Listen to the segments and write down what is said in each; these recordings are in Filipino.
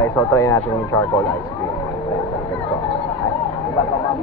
Okay, so try natin yung charcoal ice cream.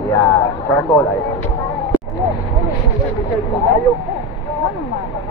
Yeah, charcoal ice cream.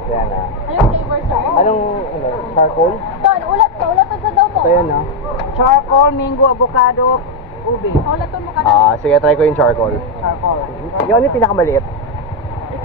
Yan ah. Anong flavor, sir? Anong, charcoal? Don, ulat sa daw mo. Ito yan ah. Charcoal, mango, avocado, ube. Ulaton mo ka na. Sige, try ko yung charcoal. Charcoal. Yung ano yung pinakamaliit?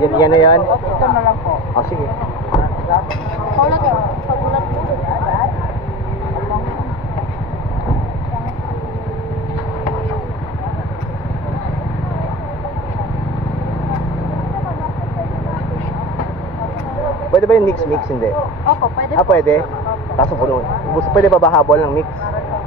Yan na yan? Ito na lang po. Sige. Paulat mo. Paulat mo. Pwede ba yung mix? Hindi. Opo, pwede po. Pwede. Tapos puno. Pwede ba habol ng mix?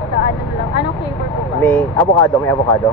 Sa ano lang. Anong flavor po ba? May avocado. Avocado.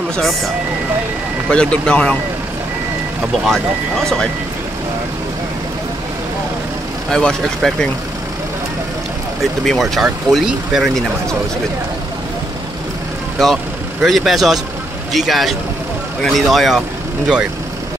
Masarap ka. Magpalagdag na ako ng avocado. That's okay. I was expecting it to be more charcoal-y, pero hindi naman, so it's good. So, 30 pesos, Gcash. Pag nandito kayo, enjoy.